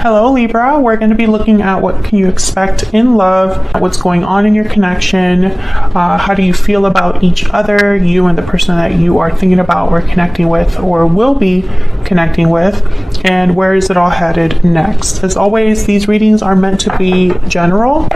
Hello Libra, we're going to be looking at what can you expect in love, what's going on in your connection, how do you feel about each other, you and the person that you are thinking about or connecting with or will be connecting with, and where is it all headed next. As always, these readings are meant to be general,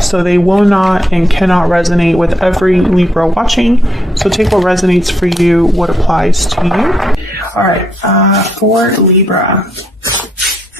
so they will not and cannot resonate with every Libra watching, so take what resonates for you, what applies to you. All right, for Libra,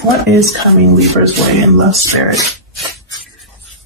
what is coming Libra's way in love spirit?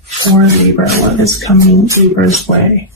For Libra, what is coming Libra's way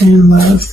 in love?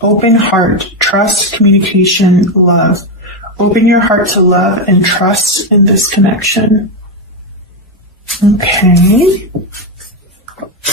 Open heart, trust, communication, love. Open your heart to love and trust in this connection. Okay.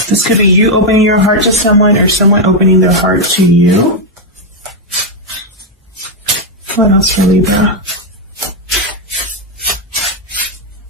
This could be you opening your heart to someone or someone opening their heart to you. What else for Libra?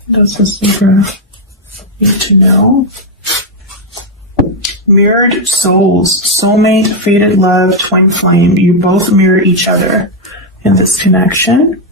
What else does Libra need to know? Mirrored souls, soulmate, fated love, twin flame. You both mirror each other in this connection.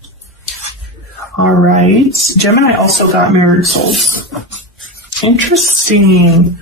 All right. Gemini also got mirrored souls. Interesting.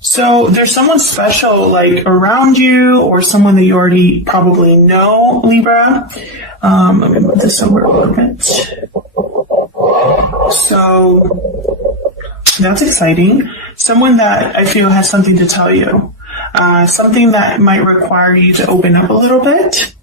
So there's someone special like around you or someone that you already probably know, Libra. Let me move this over a little bit. So that's exciting. Someone that I feel has something to tell you. Something that might require you to open up a little bit.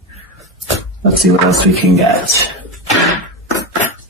Let's see what else we can get.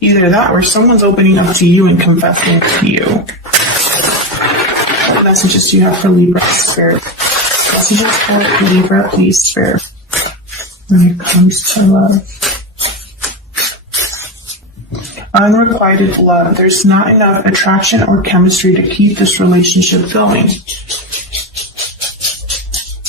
Either that or someone's opening up to you and confessing to you. What messages do you have for Libra Spirit? Messages for Libra, please, Spirit, when it comes to love. Unrequited love. There's not enough attraction or chemistry to keep this relationship going.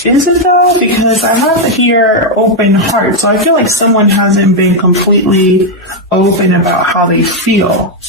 Is it though? Because I have here open heart, so I feel like someone hasn't been completely open about how they feel.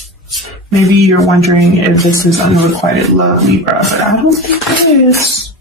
Maybe you're wondering if this is unrequited love, Libra, but I don't think it is.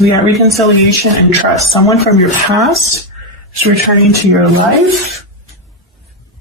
We got reconciliation and trust. Someone from your past is returning to your life.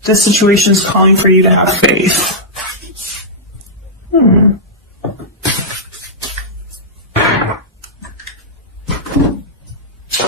This situation is calling for you to have faith.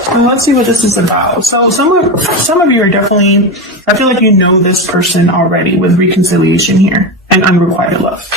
Well, let's see what this is about. So some of you are definitely, I feel like you know this person already with reconciliation here and unrequited love.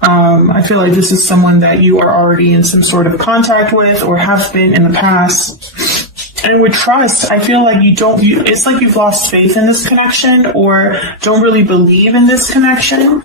I feel like this is someone that you are already in some sort of contact with or have been in the past. And with trust, I feel like it's like you've lost faith in this connection or don't really believe in this connection.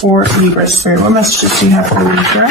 For Libra Spirit, what messages do you have for Libra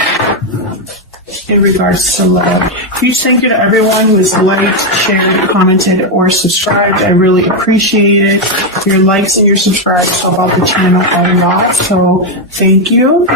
in regards to love? Huge thank you to everyone who has liked, shared, commented, or subscribed. I really appreciate it. Your likes and your subscribes help out the channel a lot, so thank you.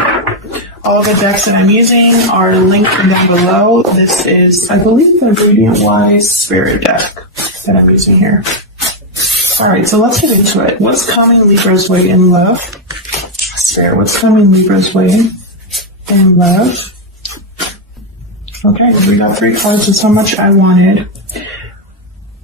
All the decks that I'm using are linked down below. This is, I believe, the Radiant Wise Spirit deck that I'm using here. Alright, so let's get into it. What's coming Libra's way in love? Spirit, what's coming Libra's way in love? Okay, we got 3 cards. That's how much I wanted.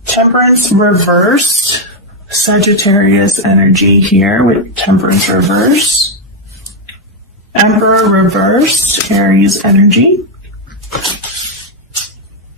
Temperance reversed. Sagittarius energy here with Temperance reversed. Emperor reversed, Aries energy,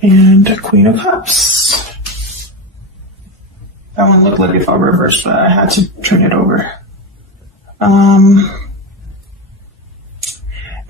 and Queen of Cups. That one looked like it felt reversed, but I had to turn it over.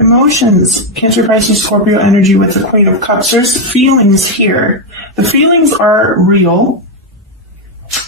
Emotions, Cancer, Pisces, Scorpio energy with the Queen of Cups. There's feelings here. The feelings are real,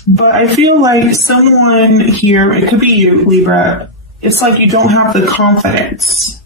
but I feel like someone here, it could be you, Libra, it's like you don't have the confidence.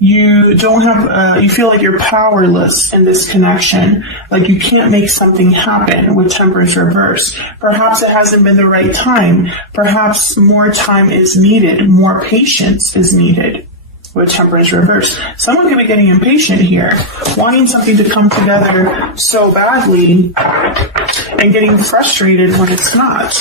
You don't have, you feel like you're powerless in this connection. Like you can't make something happen with Temperance reverse. Perhaps it hasn't been the right time. Perhaps more time is needed. More patience is needed with Temperance reverse. Someone could be getting impatient here, wanting something to come together so badly and getting frustrated when it's not.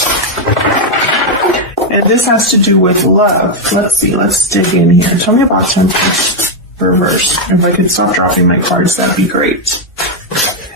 And this has to do with love. Let's see. Let's dig in here. Tell me about Temperance reverse. If I could stop dropping my cards, that'd be great.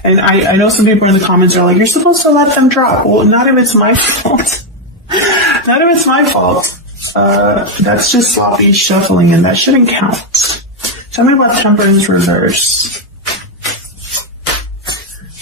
And I know some people in the comments are like, you're supposed to let them drop. Well, not if it's my fault. Not if it's my fault. That's just sloppy shuffling, and that shouldn't count. Tell me about Temperance reverse.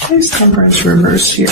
What is Temperance reverse here?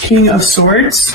King of Swords,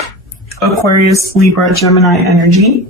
Aquarius, Libra, Gemini energy.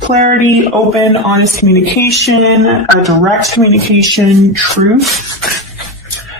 Clarity, open, honest communication, a direct communication, truth.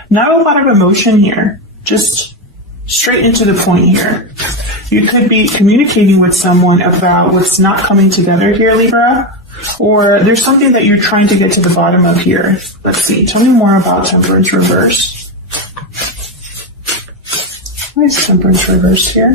Not a lot of emotion here, just straight into the point here. You could be communicating with someone about what's not coming together here, Libra, or there's something that you're trying to get to the bottom of here. Let's see, tell me more about Temperance reverse. Why is Temperance reverse here?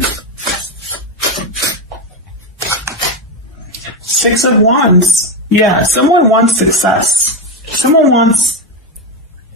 Six of Wands. Yeah, someone wants success. Someone wants,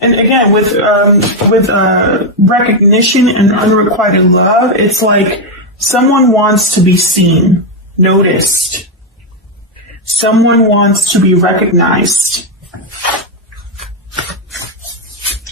and again, with recognition and unrequited love, it's like someone wants to be seen, noticed. Someone wants to be recognized.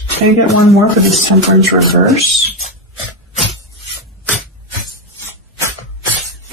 Can I get one more for this Temperance reverse?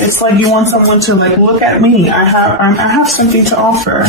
It's like you want someone to like, look at me. I have something to offer.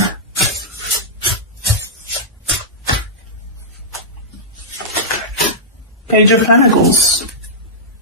Page of Pentacles.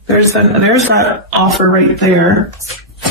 There's that offer right there.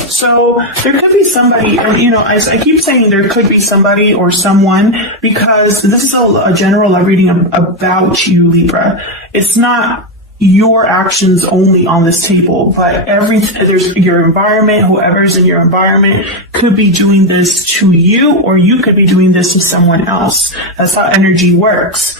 So there could be somebody, and you know, as I keep saying, there could be somebody or someone, because this is a general reading about you, Libra. It's not your actions only on this table, but there's your environment, whoever's in your environment could be doing this to you, or you could be doing this to someone else. That's how energy works.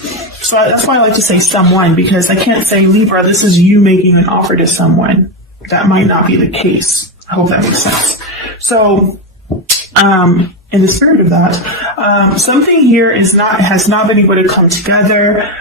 So that's why I like to say someone, because I can't say, Libra, this is you making an offer to someone. That might not be the case. I hope that makes sense. So, in the spirit of that, something here has not been able to come together.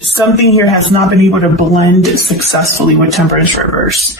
Something here has not been able to blend successfully with Temperance reverse.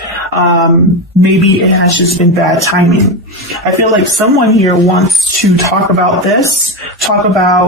Maybe it has just been bad timing. I feel like someone here wants to talk about this,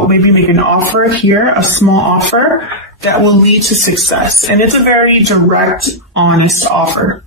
maybe make an offer here, a small offer that will lead to success. And it's a very direct, honest offer.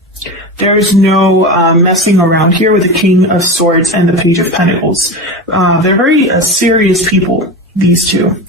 There's no messing around here with the King of Swords and the Page of Pentacles. They're very serious people, these two.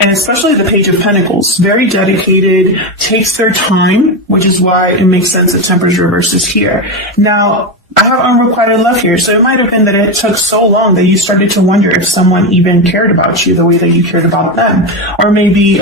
And especially the Page of Pentacles, very dedicated, takes their time, which is why it makes sense that Temperance reverse is here. Now, I have unrequited love here, so it might have been that it took so long that you started to wonder if someone even cared about you the way that you cared about them. Or maybe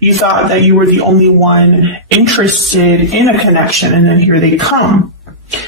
you thought that you were the only one interested in a connection, and then here they come.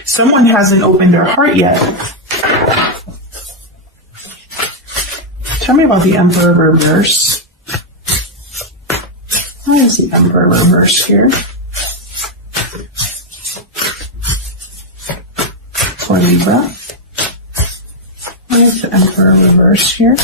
Someone hasn't opened their heart yet. Tell me about the Emperor reverse. Why is the Emperor reverse here? For Libra. Why is the Emperor reverse here?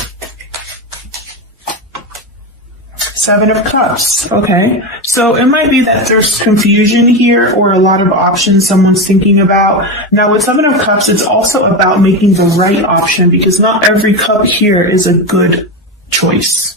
Seven of Cups. Okay. So it might be that there's confusion here or a lot of options someone's thinking about. Now with Seven of Cups, it's also about making the right option, because not every cup here is a good choice.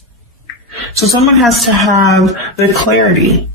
So someone has to have the clarity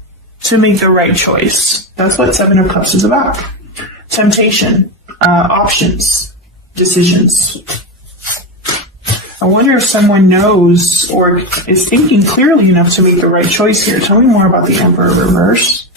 to make the right choice. That's what Seven of Cups is about. Temptation, options, decisions. I wonder if someone knows or is thinking clearly enough to make the right choice here. Tell me more about the Emperor reverse.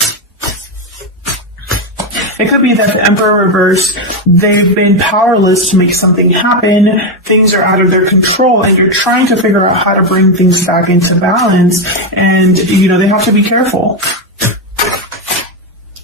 It could be that the Emperor reverse, they've been powerless to make something happen. Things are out of their control, and you're trying to figure out how to bring things back into balance. And, you know, they have to be careful.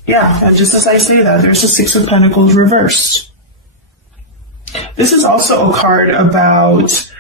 Yeah, and just as I say that, there's the Six of Pentacles reversed. This is also a card about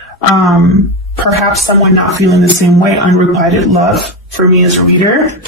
perhaps someone not feeling the same way, unrequited love for me as a reader.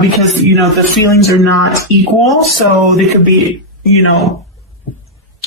Because, you know, the feelings are not equal, so they could be, you know,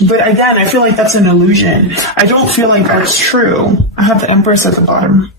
but again, I feel like that's an illusion. I don't feel like that's true. I have the Empress at the bottom.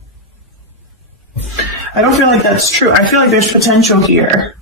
I don't feel like that's true. I feel like there's potential here.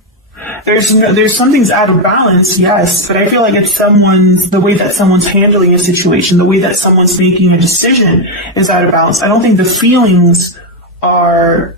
there's something's out of balance, yes, but I feel like it's the way that someone's handling a situation, the way that someone's making a decision is out of balance. I don't think the feelings are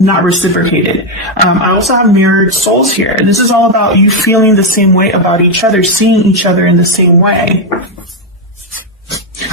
not reciprocated. I also have mirrored souls here. This is all about you feeling the same way about each other, seeing each other in the same way.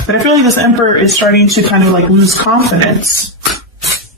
But I feel like this Emperor is starting to kind of like lose confidence.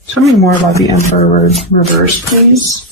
Tell me more about the Emperor reverse, please.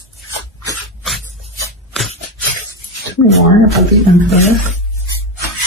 Tell me more about the Emperor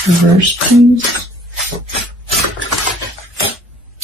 reverse, please.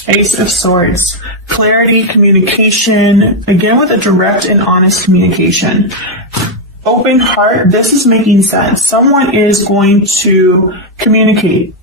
Ace of Swords. Clarity, communication. Again, with a direct and honest communication. Open heart. This is making sense. Someone is going to communicate.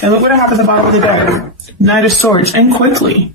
And look what I have at the bottom of the deck. Knight of Swords. And quickly.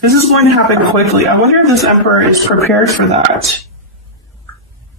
This is going to happen quickly. I wonder if this Emperor is prepared for that.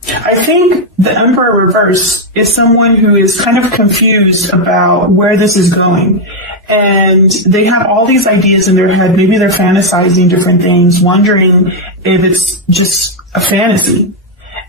I think the Emperor reverse is someone who is kind of confused about where this is going. And they have all these ideas in their head. Maybe they're fantasizing different things, wondering if it's just a fantasy.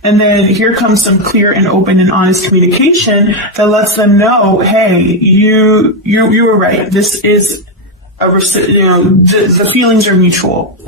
And then here comes some clear and open and honest communication that lets them know, hey, you were right. This is the feelings are mutual.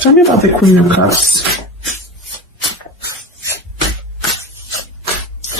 Tell me about the Queen of Cups.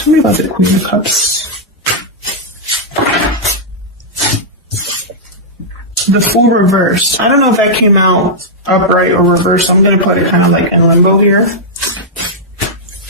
Tell me about the Queen of Cups. The Fool reverse. I don't know if that came out upright or reverse. So I'm going to put it kind of like in limbo here.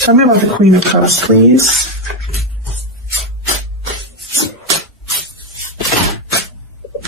Tell me about the Queen of Cups, please.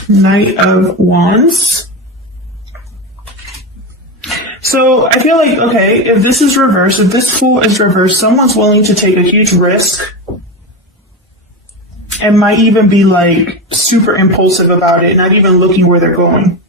Knight of Wands. So I feel like, okay, if this is reversed, if this Fool is reversed, someone's willing to take a huge risk and might even be like super impulsive about it, not even looking where they're going.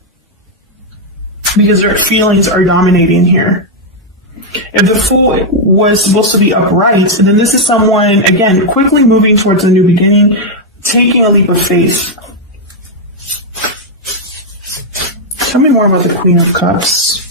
Because their feelings are dominating here. If the Fool was supposed to be upright, and then this is someone, again, quickly moving towards a new beginning, taking a leap of faith. Tell me more about the Queen of Cups.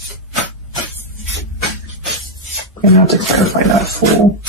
I'm going to have to clarify that Fool.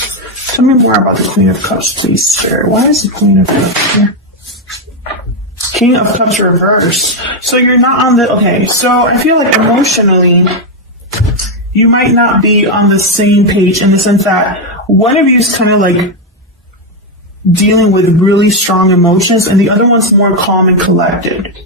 Tell me more about the Queen of Cups, please, Spirit. Why is the Queen of Cups here? King of Cups reverse. So you're not on the... Okay, so I feel like emotionally, you might not be on the same page in the sense that one of you is kind of like dealing with really strong emotions and the other one's more calm and collected.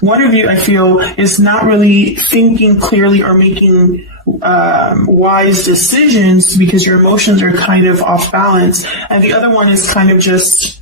One of you, I feel, is not really thinking clearly or making wise decisions because your emotions are kind of off balance, and the other one is kind of just,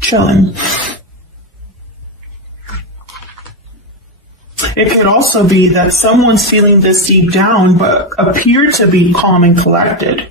chilling. It could also be that someone's feeling this deep down but appear to be calm and collected.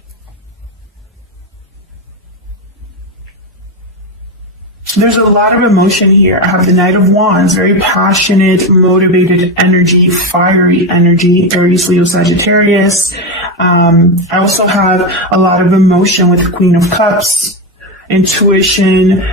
There's a lot of emotion here. I have the Knight of Wands, very passionate, motivated energy, fiery energy, Aries, Leo, Sagittarius. I also have a lot of emotion with the Queen of Cups, intuition,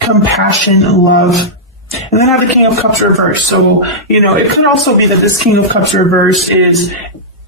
compassion, love. And then I have the King of Cups reverse. So, it could also be that this King of Cups reverse is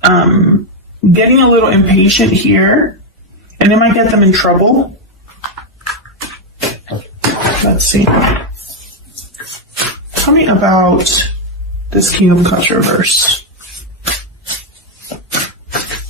getting a little impatient here, and it might get them in trouble. Let's see. Tell me about this King of Cups reverse.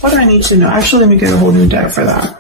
What do I need to know? Actually, let me get a whole new deck for that.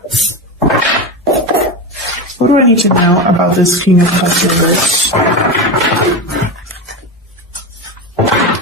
What do I need to know about this King of Cups reverse?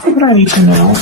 What do I need to know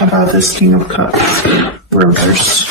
about this King of Cups reverse?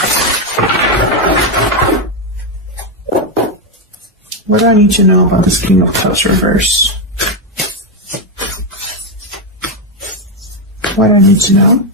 What do I need to know about this King of Cups reverse? What do I need to know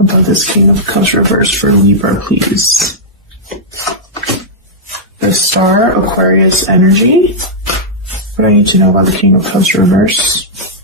about this King of Cups reverse for Libra, please? The Star, Aquarius energy. What do I need to know about the King of Cups reverse?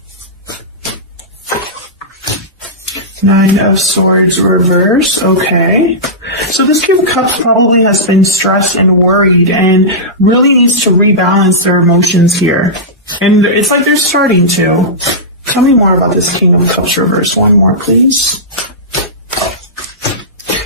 Nine of Swords reverse. Okay. So this King of Cups probably has been stressed and worried and really needs to rebalance their emotions here. And it's like they're starting to. Tell me more about this King of Cups reverse. One more, please.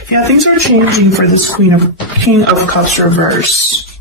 Yeah, things are changing for this King of Cups reverse.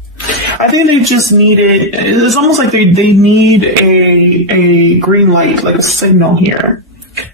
I think they just needed, it's almost like they need a green light, like a signal here.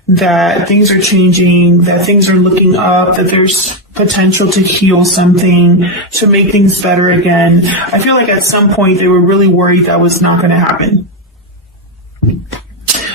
That things are changing, that things are looking up, that there's potential to heal something, to make things better again. I feel like at some point they were really worried that was not going to happen.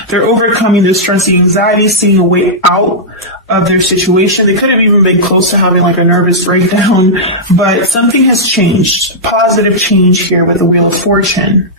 They're overcoming the stress, the anxiety, seeing a way out of their situation. They could have even been close to having like a nervous breakdown, but something has changed. Positive change here with the Wheel of Fortune.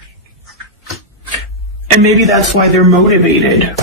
And maybe that's why they're motivated.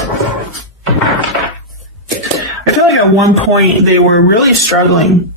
I feel like at one point they were really struggling.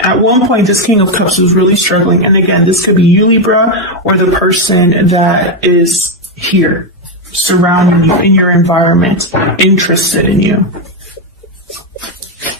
At one point, this King of Cups was really struggling. And again, this could be you, Libra, or the person that is here, surrounding you, in your environment, interested in you.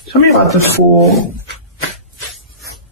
Tell me about the Fool.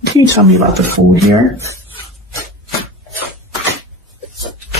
What can you tell me about the Fool here?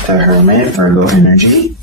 The Hermit, Virgo energy.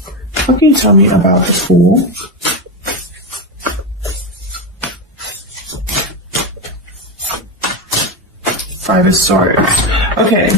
What can you tell me about the Fool? Five of Swords. Okay.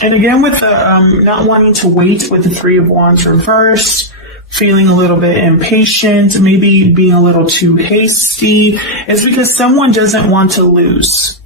And again, with the not wanting to wait with the Three of Wands reverse, feeling a little bit impatient, maybe being a little too hasty, is because someone doesn't want to lose.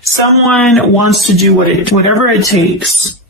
Someone wants to do whatever it takes.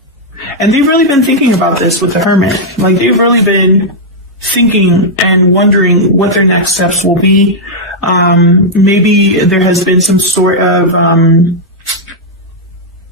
And they've really been thinking about this with the Hermit. Like, they've really been thinking and wondering what their next steps will be. Maybe there has been some sort of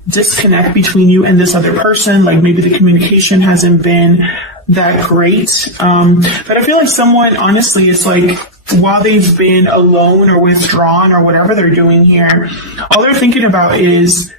disconnect between you and this other person. Like, maybe the communication hasn't been that great. But I feel like someone, honestly, it's like, while they've been alone or withdrawn or whatever they're doing here, all they're thinking about is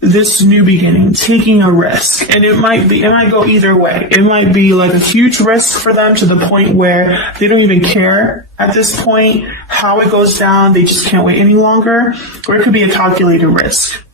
this new beginning, taking a risk. And it might go either way. It might be like a huge risk for them to the point where they don't even care at this point how it goes down. They just can't wait any longer. Or it could be a calculated risk.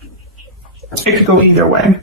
It could go either way.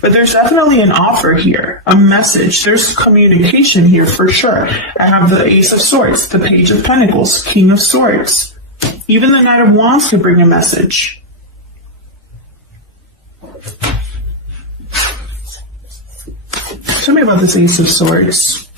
But there's definitely an offer here, a message. There's communication here for sure. I have the Ace of Swords, the Page of Pentacles, King of Swords. Even the Knight of Wands could bring a message. Tell me about this Ace of Swords.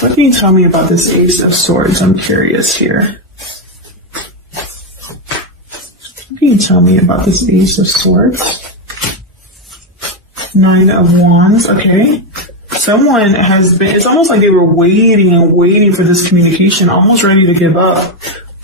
What can you tell me about this Ace of Swords? I'm curious here. What can you tell me about this Ace of Swords? Nine of Wands, okay. Someone has been, it's almost like they were waiting and waiting for this communication, almost ready to give up,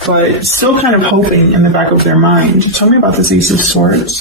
but still kind of hoping in the back of their mind. Tell me about this Ace of Swords.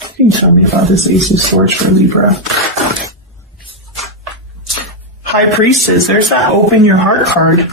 Can you tell me about this Ace of Swords for Libra? High Priestess, there's that open your heart card.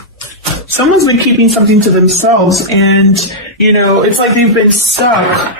Someone's been keeping something to themselves, and, you know, it's like they've been stuck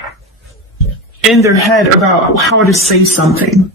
in their head about how to say something.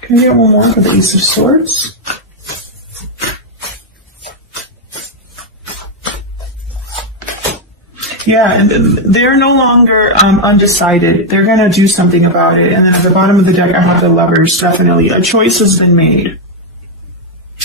Can I get one more for the Ace of Swords? Yeah, and they're no longer undecided. They're going to do something about it. And then at the bottom of the deck, I have the Lovers, definitely. A choice has been made.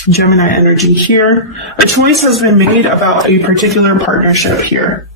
Gemini energy here. A choice has been made about a particular partnership here,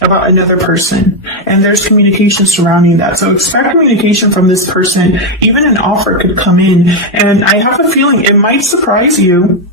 about another person, and there's communication surrounding that. So expect communication from this person. Even an offer could come in, and I have a feeling it might surprise you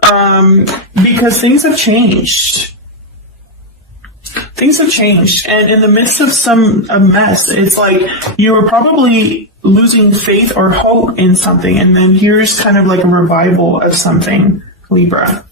because things have changed. Things have changed, and in the midst of a mess, it's like you were probably losing faith or hope in something, and then here's kind of like a revival of something, Libra.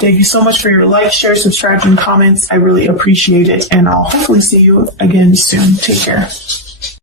Thank you so much for your like, share, subscribe, and comments. I really appreciate it, and I'll hopefully see you again soon. Take care.